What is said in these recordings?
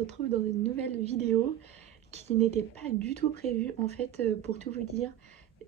retrouve dans une nouvelle vidéo qui n'était pas du tout prévue. En fait, pour tout vous dire,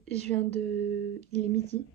il est midi,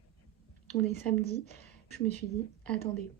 on est samedi. Je me suis dit, attendez,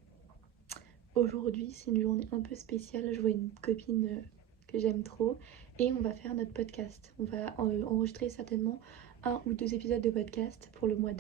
aujourd'hui c'est une journée un peu spéciale. Je vois une copine que j'aime trop et on va faire notre podcast. On va enregistrer certainement 1 ou 2 épisodes de podcast pour le mois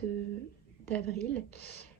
d'avril.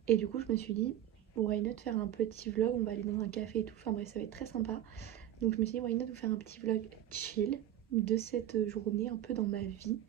Et du coup, je me suis dit, why not faire un petit vlog. On va aller dans un café et tout. Enfin bref, ça va être très sympa. Donc je me suis dit, why not vous faire un petit vlog chill de cette journée un peu dans ma vie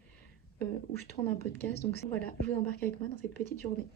où je tourne un podcast. Donc voilà, je vous embarque avec moi dans cette petite journée.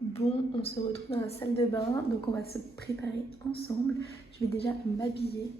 Bon, on se retrouve dans la salle de bain, donc on va se préparer ensemble. Je vais déjà m'habiller.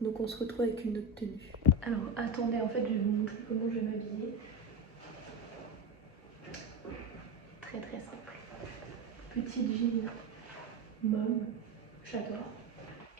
Donc on se retrouve avec une autre tenue. Alors attendez, en fait je vais vous montrer comment je vais m'habiller. Très très simple. Petite jean mauve, j'adore.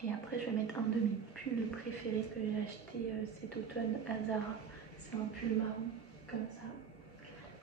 Et après je vais mettre un de mes pulls préférés que j'ai acheté cet automne à Zara. C'est un pull marron comme ça.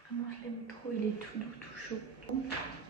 Vraiment je l'aime trop, il est tout doux, tout chaud.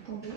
Attendez.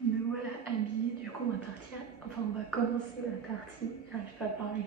Me voilà habillée, du coup on va partir, enfin on va commencer la partie, j'arrive pas à parler,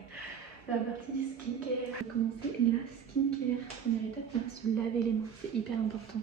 la partie skincare. On va commencer la skincare. Première étape, on va se laver les mains, c'est hyper important.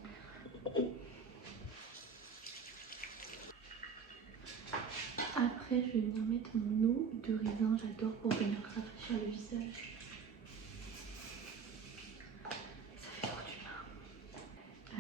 Après je vais venir mettre mon eau de raisin, j'adore pour venir rafraîchir le visage. Ça fait trop du bien.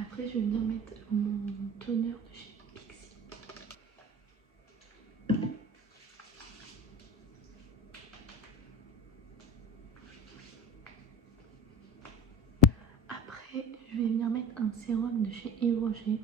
Après je vais venir mettre mon toner de chez Pixi. Après je vais venir mettre un sérum de chez Yves Rocher.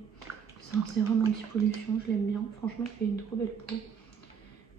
C'est un sérum anti-pollution, je l'aime bien. Franchement, il fait une trop belle peau.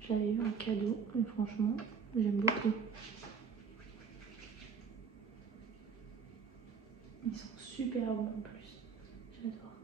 J'avais eu un cadeau et franchement, j'aime beaucoup. Ils sont super bons en plus. J'adore.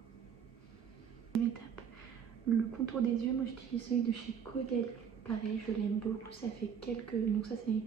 Deuxième étape, le contour des yeux. Moi, j'utilise celui de chez Caudalie. Pareil, je l'aime beaucoup. Ça fait quelques... Donc ça, c'est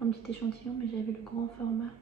un petit échantillon, mais j'avais le grand format.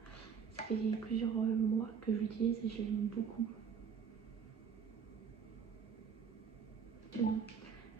Ça fait plusieurs mois que je l'utilise et je l'aime beaucoup.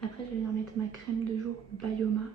Après, je vais venir mettre ma crème de jour Bioma.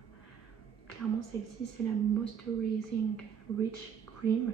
Clairement, celle-ci, c'est la Moisturizing Rich Cream.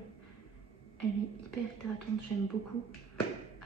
Elle est hyper hydratante, j'aime beaucoup.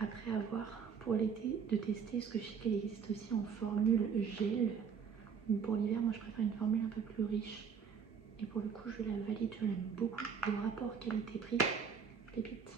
Après avoir pour l'été de tester, parce que je sais qu'elle existe aussi en formule gel. Donc pour l'hiver, moi je préfère une formule un peu plus riche. Et pour le coup, je la valide, je l'aime beaucoup. Le rapport qualité-prix, pépite.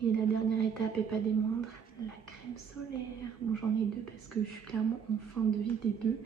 Et la dernière étape, et pas des moindres, la crème solaire. Bon, j'en ai 2 parce que je suis clairement en fin de vie des 2.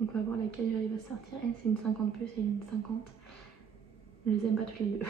Donc on va voir laquelle j'arrive à sortir. Elle, c'est une 50+, et une 50. Je les aime pas toutes les deux.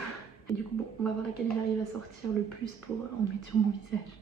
Et du coup, bon, on va voir laquelle j'arrive à sortir le plus pour en mettre sur mon visage.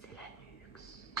C'est la Nuxe.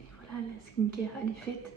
Et voilà, la skincare, elle est faite.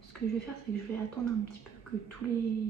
Ce que je vais faire, c'est que je vais attendre un petit peu que tous les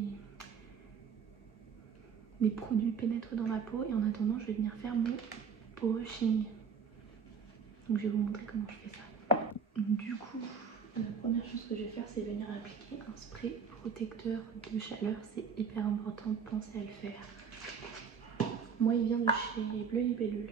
produits pénètrent dans ma peau. Et en attendant, je vais venir faire mon brushing. Donc je vais vous montrer comment je fais ça. Du coup, la première chose que je vais faire, c'est venir appliquer un spray protecteur de chaleur. C'est hyper important, pensez à le faire. Moi, il vient de chez Bleu Libellule.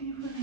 Et voilà.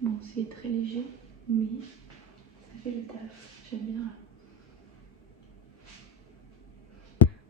Bon, c'est très léger, mais ça fait le taf. J'aime bien.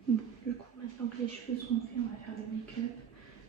Bon, du coup, maintenant que les cheveux sont faits, on va faire le make-up.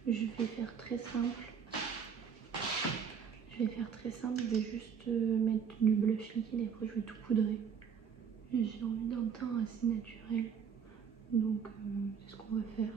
Je vais faire très simple. Je vais juste mettre du blush liquide et après je vais tout poudrer. J'ai envie d'un teint assez naturel. Donc, c'est ce qu'on va faire.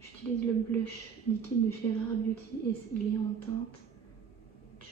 J'utilise le blush liquide de chez Rare Beauty et il est en teinte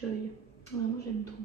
Joy. Vraiment, j'aime trop.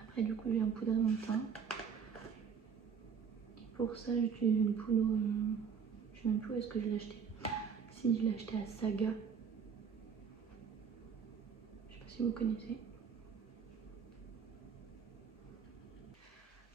Après, du coup, je viens poudrer mon teint. Et pour ça, j'utilise une poudre. Je sais même plus où est-ce que je l'ai acheté. Si je l'ai acheté à Saga. Je sais pas si vous connaissez.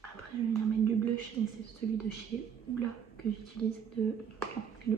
Après je vais venir mettre du blush et c'est celui de chez Oula que j'utilise le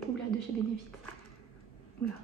Oula de chez Benefit. Oula.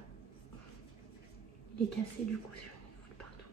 Il est cassé du coup sur partout.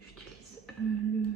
J'utilise le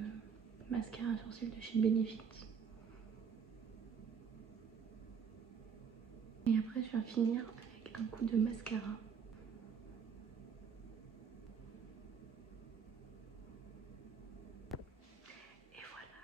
mascara à sourcils de chez Benefit. Et après je vais finir avec un coup de mascara. Et voilà.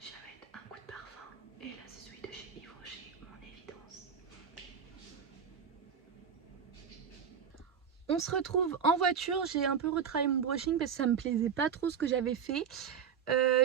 Je vais mettre un coup de parfum. Et là c'est celui de chez Yves Rocher, mon évidence. On se retrouve en voiture, j'ai un peu retravaillé mon brushing parce que ça me plaisait pas trop ce que j'avais fait.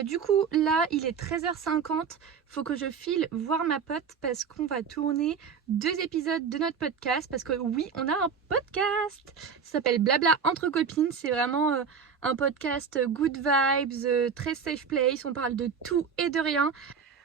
Du coup là il est 13h50, faut que je file voir ma pote parce qu'on va tourner 2 épisodes de notre podcast. Parce que oui, on a un podcast, ça s'appelle Blabla entre copines. C'est vraiment un podcast good vibes, très safe place, on parle de tout et de rien.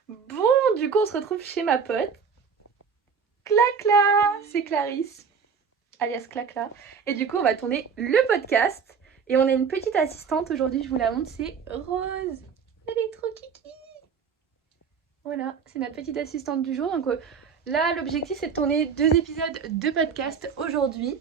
Bon, du coup on se retrouve chez ma pote Clacla, c'est Clarisse alias Clacla. Et du coup on va tourner le podcast. Et on a une petite assistante aujourd'hui, je vous la montre, c'est Rose. Elle est trop kiki. Voilà, c'est notre petite assistante du jour. Donc là l'objectif c'est de tourner 2 épisodes de podcast aujourd'hui.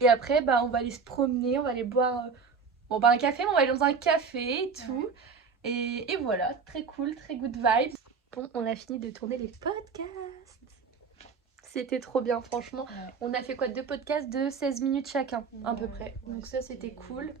Et après bah on va aller se promener, on va aller boire bon bah un café, mais on va aller dans un café et tout. Et voilà, très cool, très good vibes. Bon, on a fini de tourner les podcasts. C'était trop bien, franchement. Ouais. On a fait quoi, 2 podcasts de 16 minutes chacun, à peu près. Donc ça, c'était cool.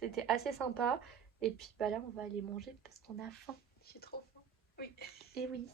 C'était assez sympa. Et puis bah là, on va aller manger parce qu'on a faim. J'ai trop faim. Oui. Et oui.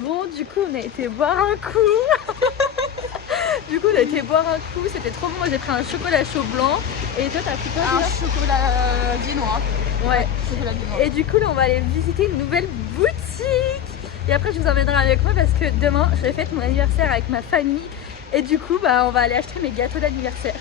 Bon, du coup, on a été boire un coup. C'était trop bon. Moi, j'ai pris un chocolat chaud blanc. Et toi, t'as pris quoi? Un chocolat viennois. Ouais. Chocolat viennois. Et du coup, là, on va aller visiter une nouvelle boutique. Et après, je vous emmènerai avec moi parce que demain, je vais fêter mon anniversaire avec ma famille. Et du coup, bah, on va aller acheter mes gâteaux d'anniversaire.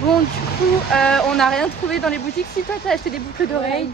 Bon, du coup, on n'a rien trouvé dans les boutiques. Si toi, t'as acheté des boucles d'oreilles,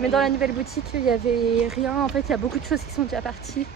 mais dans la nouvelle boutique, il n'y avait rien. En fait, il y a beaucoup de choses qui sont déjà parties.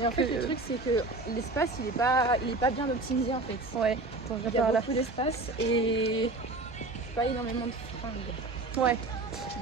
Et en fait, le truc, c'est que l'espace, il est pas bien optimisé en fait. Ouais. Il y a beaucoup d'espace et pas énormément de... Ouais.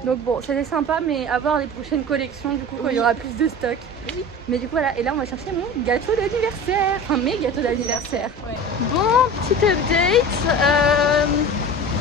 Donc bon, c'était sympa, mais à voir les prochaines collections du coup quand il y aura plus de stock. Oui. Mais du coup voilà, et là on va chercher mon gâteau d'anniversaire, enfin mes gâteaux d'anniversaire. Ouais. Bon, petit update.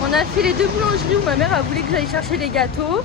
On a fait les 2 boulangeries où ma mère a voulu que j'aille chercher les gâteaux.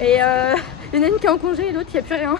Et il y en a une qui est en congé et l'autre il n'y a plus rien.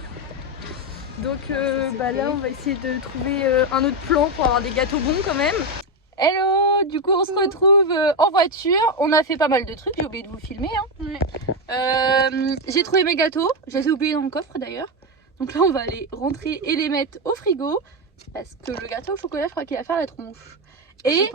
Donc bah là on va essayer de trouver un autre plan pour avoir des gâteaux bons quand même. Hello, du coup on se retrouve en voiture. On a fait pas mal de trucs, j'ai oublié de vous filmer hein. Ouais. J'ai trouvé mes gâteaux, je les ai oubliés dans le coffre d'ailleurs. Donc là on va aller rentrer et les mettre au frigo. Parce que le gâteau au chocolat je crois qu'il va faire la tronche. Et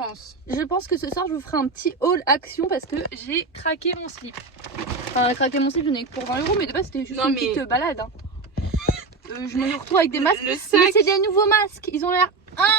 je pense que ce soir je vous ferai un petit haul action parce que j'ai craqué mon slip. Enfin craqué mon slip j'en ai que pour 20 €, mais de base c'était juste une petite balade hein. Je me retrouve avec des masques, mais c'est des nouveaux masques, ils ont l'air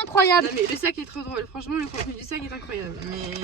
incroyables. Non mais le sac est trop drôle, franchement le contenu du sac est incroyable. Mais...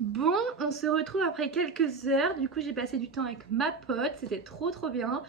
Bon, on se retrouve après quelques heures, du coup j'ai passé du temps avec ma pote, c'était trop bien.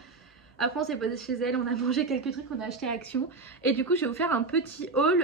Après on s'est posé chez elle, on a mangé quelques trucs qu'on a acheté à Action. Et du coup je vais vous faire un petit haul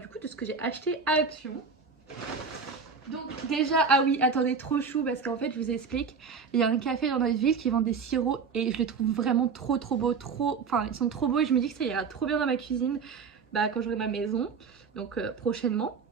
du coup de ce que j'ai acheté à Action. Donc déjà, ah oui, attendez, trop chou parce qu'en fait je vous explique, il y a un café dans notre ville qui vend des sirops et je les trouve vraiment trop beaux, enfin ils sont trop beaux et je me dis que ça ira trop bien dans ma cuisine quand j'aurai ma maison, donc prochainement.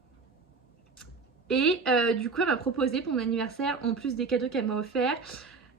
Et du coup elle m'a proposé pour mon anniversaire, en plus des cadeaux qu'elle m'a offert,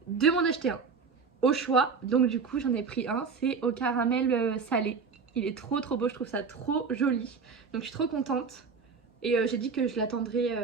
de m'en acheter un au choix. Donc du coup j'en ai pris un, c'est au caramel salé. Il est trop beau, je trouve ça trop joli. Donc je suis trop contente et j'ai dit que je l'attendrai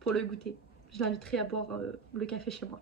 pour le goûter. je l'inviterai à boire le café chez moi.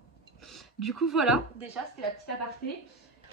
Du coup voilà, déjà c'était la petite aparté.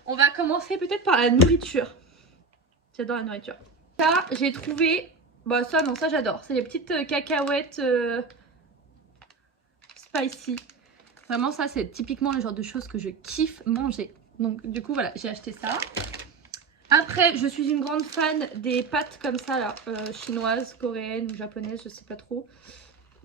On va commencer peut-être par la nourriture. J'adore la nourriture. Ça j'ai trouvé, bah ça non ça j'adore. C'est les petites cacahuètes spicy. Vraiment ça c'est typiquement le genre de choses que je kiffe manger. Donc du coup voilà j'ai acheté ça. Après je suis une grande fan des pâtes comme ça là, chinoises, coréennes ou japonaises, je sais pas trop.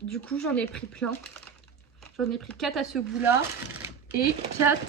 Du coup j'en ai pris plein. J'en ai pris 4 à ce goût là et 4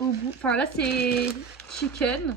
au goût. Enfin là c'est chicken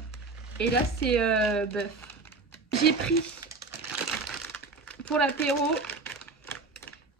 et là c'est bœuf. J'ai pris pour l'apéro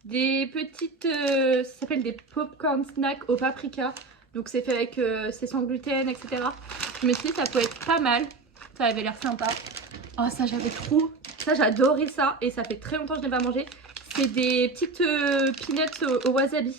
des petites, ça s'appelle des popcorn snacks au paprika. Donc c'est fait avec, c'est sans gluten, etc. Je me suis dit ça peut être pas mal. Ça avait l'air sympa. Oh ça j'avais trop, ça j'adorais ça. Et ça fait très longtemps que je n'ai pas mangé. C'est des petites peanuts au wasabi.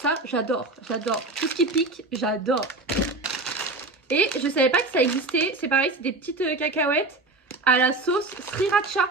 Ça j'adore, j'adore. Tout ce qui pique, j'adore. Et je savais pas que ça existait. C'est pareil, c'est des petites cacahuètes à la sauce sriracha.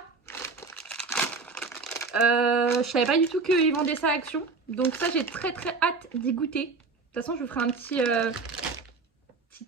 Je savais pas du tout qu'ils vendaient ça à Action. Donc ça j'ai très hâte d'y goûter. De toute façon je vous ferai un petit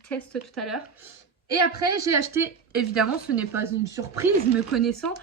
test tout à l'heure. Et après j'ai acheté, évidemment ce n'est pas une surprise me connaissant,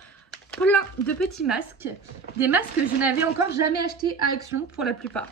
plein de petits masques. Des masques que je n'avais encore jamais achetés à Action pour la plupart.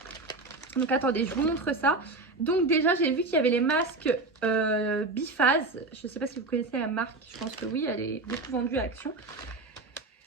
Donc attendez je vous montre ça. Donc déjà j'ai vu qu'il y avait les masques biphase. Je sais pas si vous connaissez la marque, je pense que oui, elle est beaucoup vendue à Action.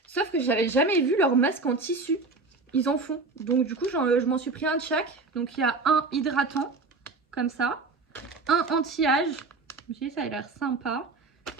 Sauf que j'avais jamais vu leur masque en tissu. Ils en font. Donc du coup je m'en suis pris un de chaque. Donc il y a un hydratant, comme ça. Un anti-âge. Je me suis dit ça a l'air sympa.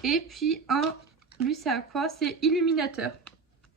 Et puis un, lui c'est à quoi? C'est illuminateur.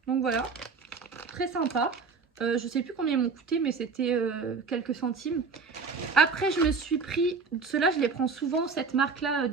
Donc voilà. Très sympa. Je sais plus combien ils m'ont coûté mais c'était quelques centimes. Après je me suis pris, ceux-là je les prends souvent, cette marque là,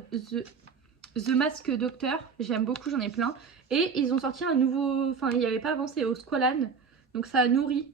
The Mask Doctor, j'aime beaucoup, j'en ai plein. Et ils ont sorti un nouveau, enfin il n'y avait pas avant, c'est au Squalan. Donc ça nourrit.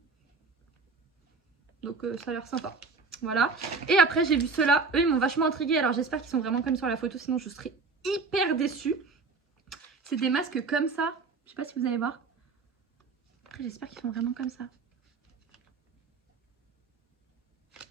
Donc ça a l'air sympa. Voilà. Et après j'ai vu ceux-là, eux ils m'ont vachement intriguée. Alors j'espère qu'ils sont vraiment comme sur la photo, sinon je serais hyper déçue. C'est des masques comme ça. Je sais pas si vous allez voir. Après j'espère qu'ils sont vraiment comme ça.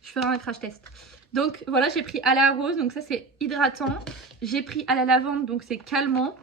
Je ferai un crash test. Donc voilà, j'ai pris à la rose, donc ça c'est hydratant. J'ai pris à la lavande, donc c'est calmant.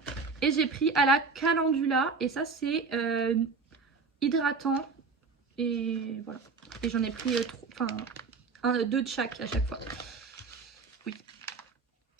Et j'ai pris à la calendula, et ça c'est hydratant. Et voilà. Et j'en ai pris deux de chaque à chaque fois. Oui.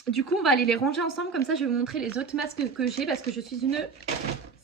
Du coup on va aller les ranger ensemble, comme ça je vais vous montrer les autres masques que j'ai, parce que je suis une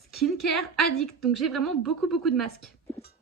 skincare addict. Donc j'ai vraiment beaucoup de masques.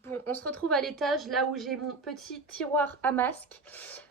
Bon, on se retrouve à l'étage, là où j'ai mon petit tiroir à masques.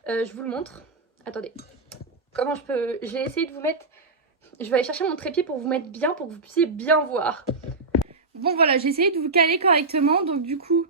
Je vous le montre. Attendez. Comment je peux... Je vais essayer de vous mettre... Je vais aller chercher mon trépied pour vous mettre bien, pour que vous puissiez bien voir. Bon, voilà, j'ai essayé de vous caler correctement. Donc, du coup...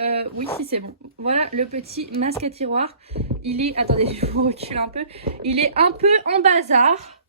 oui, si, c'est bon. Voilà le petit masque à tiroir. Il est... Attendez, je vous recule un peu. Il est un peu en bazar.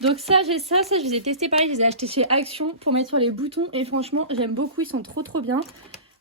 Donc ça, j'ai ça. Ça, je les ai testés pareil. Je les ai achetés chez Action pour mettre sur les boutons. Et franchement, j'aime beaucoup. Ils sont trop bien.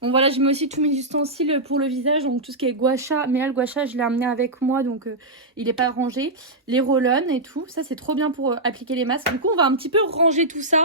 Bon voilà, je mets aussi tous mes ustensiles pour le visage, donc tout ce qui est gua sha. Mais là le gua sha je l'ai amené avec moi, donc il n'est pas rangé. Les roll-on et tout, ça c'est trop bien pour appliquer les masques. Du coup on va un petit peu ranger tout ça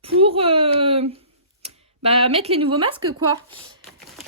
pour mettre les nouveaux masques quoi.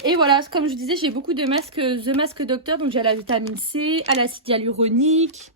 Et voilà, comme je vous disais, j'ai beaucoup de masques The Mask Doctor, donc j'ai à la vitamine C, à l'acide hyaluronique,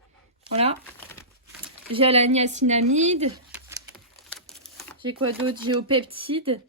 voilà. J'ai à la niacinamide. J'ai quoi d'autre? J'ai au peptide.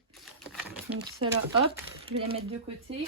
Donc celle-là, hop, je vais les mettre de côté.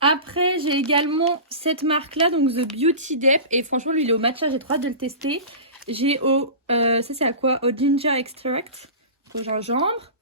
Après, j'ai également cette marque-là, donc The Beauty Dep. Et franchement, lui, il est au matcha, j'ai trop hâte de le tester. J'ai au... ça, c'est à quoi? Au ginger extract, au gingembre.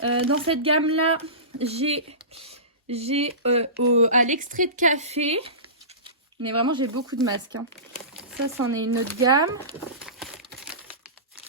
Dans cette gamme-là, j'ai à l'extrait de café. Mais vraiment, j'ai beaucoup de masques. Hein. Ça, c'en est une autre gamme.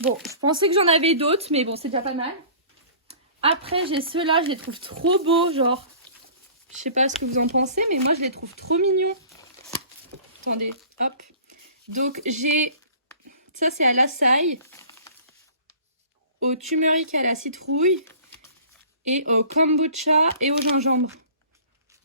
Bon, je pensais que j'en avais d'autres, mais bon, c'est déjà pas mal. Après, j'ai ceux-là, je les trouve trop beaux, genre. Je sais pas ce que vous en pensez, mais moi, je les trouve trop mignons. Attendez, hop. Donc, j'ai... Ça, c'est à l'açaï, au turmeric à la citrouille, et au kombucha et au gingembre.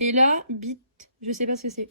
Et là, bite, je sais pas ce que c'est.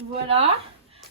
Voilà.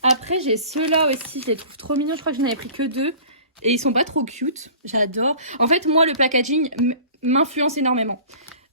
Après, j'ai ceux-là aussi, je les trouve trop mignons. Je crois que j'en avais pris que 2. Et ils sont pas trop cute, j'adore. En fait, moi, le packaging m'influence énormément.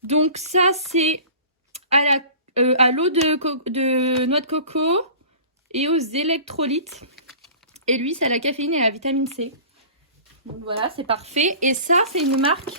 Donc ça, c'est à la à l'eau de noix de coco et aux électrolytes. Et lui, c'est à la caféine et à la vitamine C. Donc voilà, c'est parfait. Et ça, c'est une marque.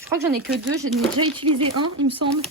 Je crois que j'en ai que 2. J'en ai déjà utilisé un, il me semble.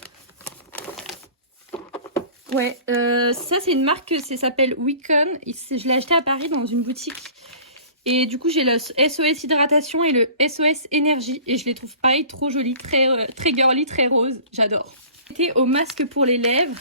Ouais, ça, c'est une marque, ça s'appelle Wicon. Je l'ai acheté à Paris dans une boutique. Et du coup, j'ai le SOS Hydratation et le SOS Énergie. Et je les trouve pareil, trop jolis, très girly, très rose. J'adore. C'était au masque pour les lèvres.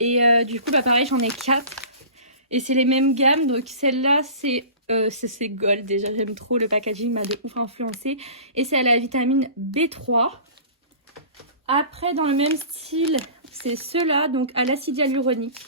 Et du coup, bah pareil, j'en ai 4. Et c'est les mêmes gammes. Donc celle-là, c'est gold. Déjà, j'aime trop. Le packaging m'a de ouf influencé. Et c'est à la vitamine B3. Après, dans le même style, c'est ceux-là. Donc à l'acide hyaluronique.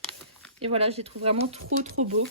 Et voilà, je les trouve vraiment trop beaux.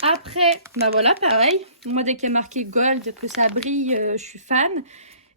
Après, bah voilà, pareil. Moi, dès qu'il y a marqué gold, que ça brille, je suis fan.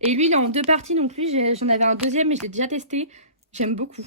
Et lui, il est en 2 parties. Donc lui, j'en avais un deuxième, mais je l'ai déjà testé. J'aime beaucoup.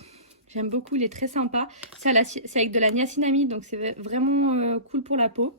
J'aime beaucoup, il est très sympa. C'est avec de la niacinamide, donc c'est vraiment cool pour la peau.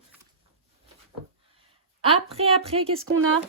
Après, qu'est-ce qu'on a?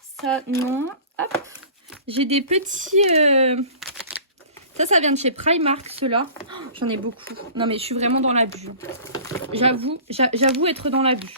Ça, non. Hop. J'ai des petits... Ça vient de chez Primark, ceux-là. Oh, j'en ai beaucoup. Non, mais je suis vraiment dans l'abus. J'avoue être dans l'abus.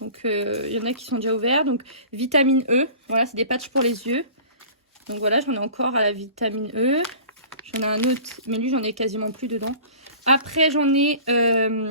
Donc, il y en a qui sont déjà ouverts. Donc, vitamine E. Voilà, c'est des patchs pour les yeux. Donc, voilà, j'en ai encore à la vitamine E. J'en ai un autre, mais lui, j'en ai quasiment plus dedans. Après, j'en ai... eux,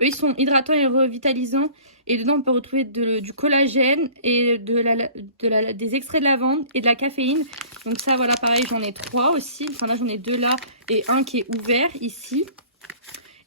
ils sont hydratants et revitalisants. Et dedans, on peut retrouver du collagène et des extraits de lavande et de la caféine. Donc ça, voilà, pareil, j'en ai 3 aussi. Enfin, là, j'en ai 2 là et un qui est ouvert ici.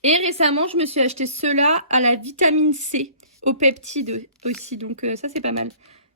Et récemment, je me suis acheté ceux-là à la vitamine C, au peptide aussi. Donc ça, c'est pas mal.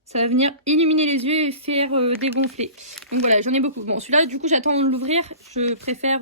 Ça va venir illuminer les yeux et faire dégonfler. Donc voilà, j'en ai beaucoup. Bon, celui-là, du coup, j'attends de l'ouvrir. Je préfère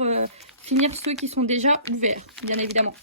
finir ceux qui sont déjà ouverts, bien évidemment.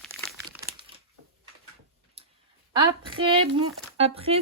Après,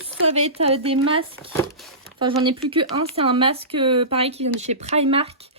ça va être des masques. Enfin, j'en ai plus que un. C'est un masque, pareil, qui vient de chez Primark.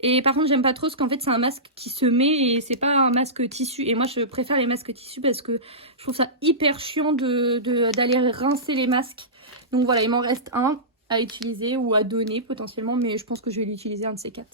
Et par contre, j'aime pas trop parce qu'en fait, c'est un masque qui se met et c'est pas un masque tissu. Et moi, je préfère les masques tissu parce que je trouve ça hyper chiant d'aller rincer les masques. Donc voilà, il m'en reste un à utiliser ou à donner potentiellement. Mais je pense que je vais l'utiliser un de ces 4.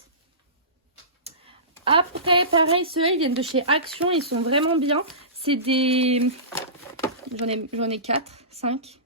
Après, pareil, ceux-là, ils viennent de chez Action. Ils sont vraiment bien. C'est des... J'en ai 4, 5.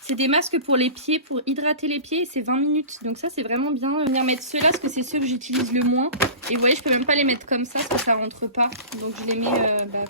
C'est des masques pour les pieds, pour hydrater les pieds. C'est 20 minutes. Donc ça, c'est vraiment bien. Je vais venir mettre ceux-là parce que c'est ceux que j'utilise le moins. Et vous voyez, je peux même pas les mettre comme ça parce que ça rentre pas. Donc je les mets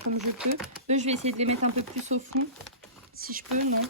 comme je peux. Eux, je vais essayer de les mettre un peu plus au fond. Si je peux, non.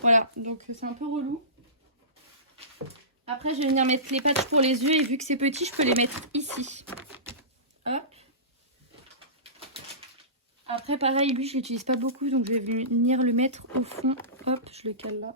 Voilà, donc c'est un peu relou. Après, je vais venir mettre les patchs pour les yeux. Et vu que c'est petit, je peux les mettre ici. Hop. Après, pareil, lui, je l'utilise pas beaucoup, donc je vais venir le mettre au fond. Hop, je le cale là.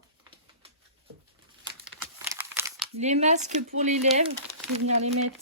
Les masques pour les lèvres, je vais venir les mettre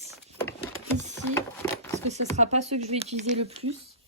ici, parce que ce ne sera pas ceux que je vais utiliser le plus.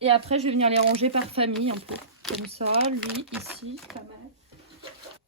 Et après, je vais venir les ranger par famille, un peu. Comme ça, lui, ici, pas mal.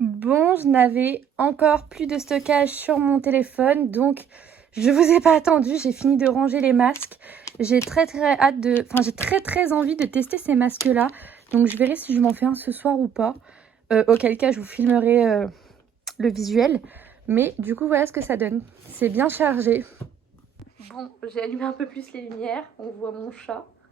Bon, je n'avais encore plus de stockage sur mon téléphone, donc je vous ai pas attendu, j'ai fini de ranger les masques. J'ai très hâte de... Enfin, j'ai très envie de tester ces masques-là. Donc, je verrai si je m'en fais un ce soir ou pas. Auquel cas, je vous filmerai le visuel. Mais du coup, voilà ce que ça donne. C'est bien chargé. Bon, j'ai allumé un peu plus les lumières. On voit mon chat.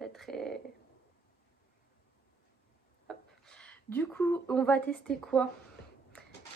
Pas très... Hop. Du coup, on va tester quoi?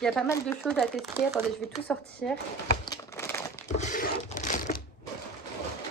Il y a pas mal de choses à tester. Attendez, je vais tout sortir.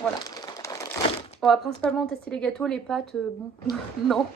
Voilà. On va principalement tester les gâteaux, les pâtes, bon, non.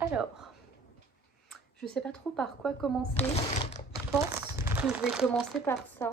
Alors, je sais pas trop par quoi commencer. Je pense que je vais commencer par ça.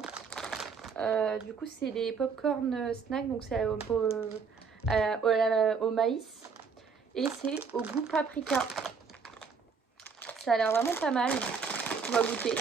Du coup, c'est les popcorn snack, donc c'est au maïs. Et c'est au goût paprika. Ça a l'air vraiment pas mal. On va goûter.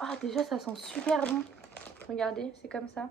Ah, déjà, ça sent super bon. Regardez, c'est comme ça.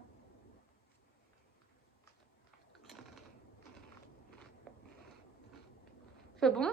C'est bon.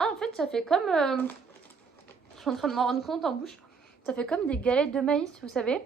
Ah, en fait, ça fait comme... je suis en train de m'en rendre compte en bouche. Ça fait comme des galettes de maïs, vous savez.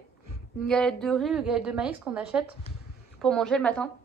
Une galette de riz, une galette de maïs qu'on achète pour manger le matin.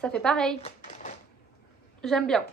Ça fait pareil. J'aime bien.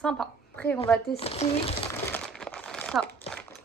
Sympa. Après, on va tester ça.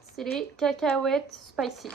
C'est les cacahuètes spicy.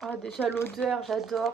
Ah, déjà l'odeur, j'adore.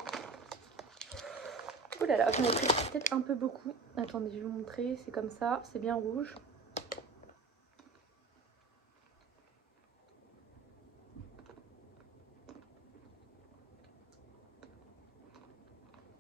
Oh là là, je mettrai peut-être un peu beaucoup. Attendez, je vais vous montrer. C'est comme ça, c'est bien rouge.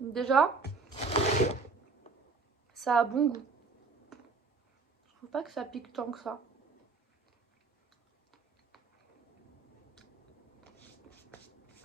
Déjà, ça a bon goût. Je trouve pas que ça pique tant que ça.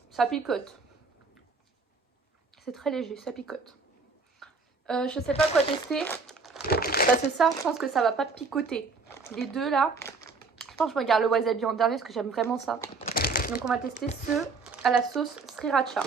Ça picote. C'est très léger, ça picote. Je sais pas quoi tester. Parce que ça, je pense que ça va pas picoter. Les deux là, je pense que je regarde le wasabi en dernier parce que j'aime vraiment ça. Donc on va tester ceux à la sauce sriracha.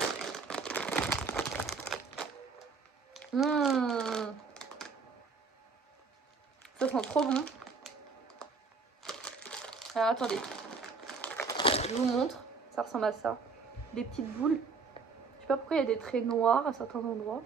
Ça sent trop bon. Alors attendez, je vous montre. Ça ressemble à ça. Des petites boules. Je sais pas pourquoi il y a des traits noirs à certains endroits.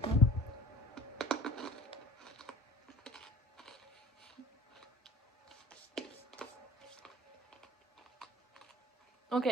Ok.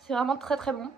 C'est vraiment très très bon.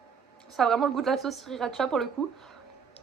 Ça a vraiment le goût de la sauce sriracha pour le coup.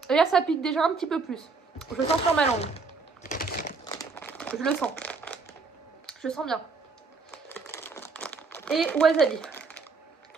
Et là ça pique déjà un petit peu plus. Je le sens sur ma langue. Je le sens. Je le sens bien. Et wasabi.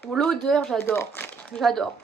L'odeur, j'adore. J'adore.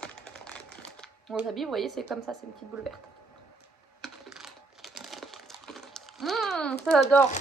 Wasabi, vous voyez, c'est comme ça, c'est une petite boule verte. Ça j'adore.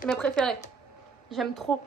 C'est mes préférés. J'aime trop.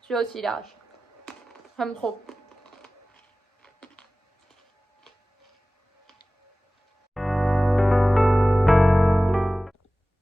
Celui-là aussi, il arrache. J'aime trop.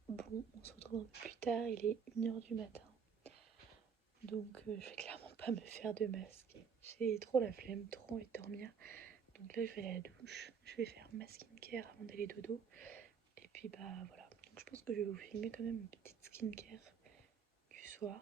Bon, on se retrouve un peu plus tard, il est 1h du matin. Donc je vais clairement pas me faire de masque. J'ai trop la flemme, trop envie de dormir. Donc là je vais aller à la douche, je vais faire ma skincare avant d'aller dodo. Et puis bah voilà. Donc je pense que je vais vous filmer quand même une petite skincare du soir.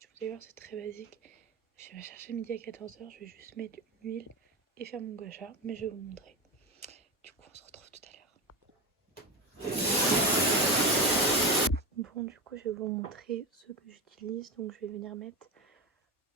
Vous allez voir, c'est très basique. Je vais chercher midi à 14h, je vais juste mettre une huile et faire mon gua sha, mais je vais vous montrer. Du coup on se retrouve tout à l'heure. Bon, du coup je vais vous montrer ce que j'utilise. Donc je vais venir mettre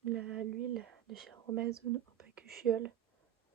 l'huile de chez Aromazone Opacuciol.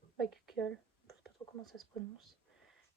Opacuciol, je sais pas trop comment ça se prononce.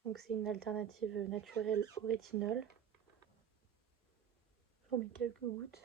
Donc c'est une alternative naturelle au rétinol. J'en mets quelques gouttes.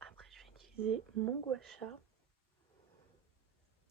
Après je vais utiliser mon gua sha.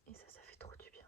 Et ça fait trop du bien.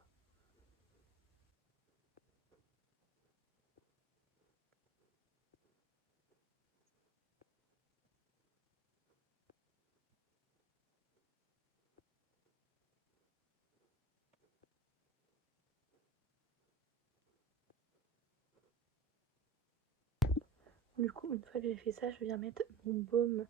Du coup, une fois que j'ai fait ça, je viens mettre mon baume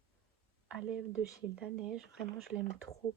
à lèvres de chez Laneige. Vraiment, je l'aime trop.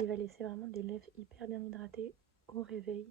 Il va laisser vraiment des lèvres hyper bien hydratées au réveil.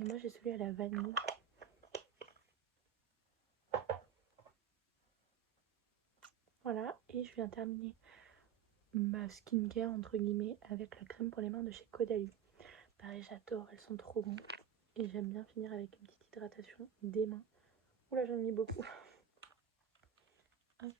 Et moi, j'ai celui à la vanille. Voilà, et je viens terminer ma skincare entre guillemets avec la crème pour les mains de chez Caudalie. Pareil, j'adore, elles sont trop bonnes. Et j'aime bien finir avec une petite hydratation des mains. Oula, j'en ai mis beaucoup. Hop.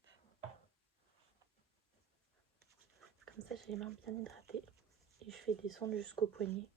Comme ça, j'ai les mains bien hydratées. Et je fais descendre jusqu'au poignet.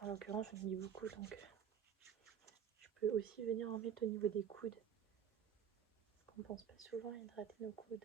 En l'occurrence, j'en ai mis beaucoup, donc je peux aussi venir en mettre au niveau des coudes. Parce qu'on pense pas souvent à hydrater nos coudes.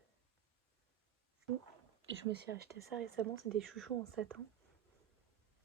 Et je me suis acheté ça récemment, c'est des chouchous en satin.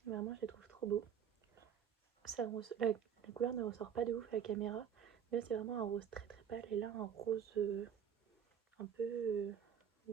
Vraiment, je les trouve trop beaux. La couleur ne ressort pas de ouf à la caméra. Mais là, c'est vraiment un rose très très pâle. Et là, un rose un peu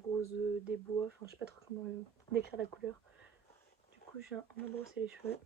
rose des bois. Enfin, je sais pas trop comment décrire la couleur. Du coup, je viens me brosser les cheveux.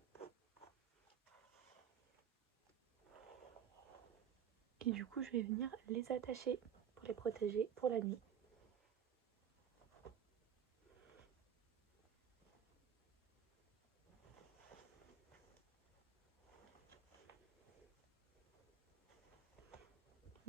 Et du coup, je vais venir les attacher pour les protéger pour la nuit.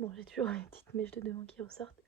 Bon, j'ai toujours mes petites mèches de devant qui ressortent.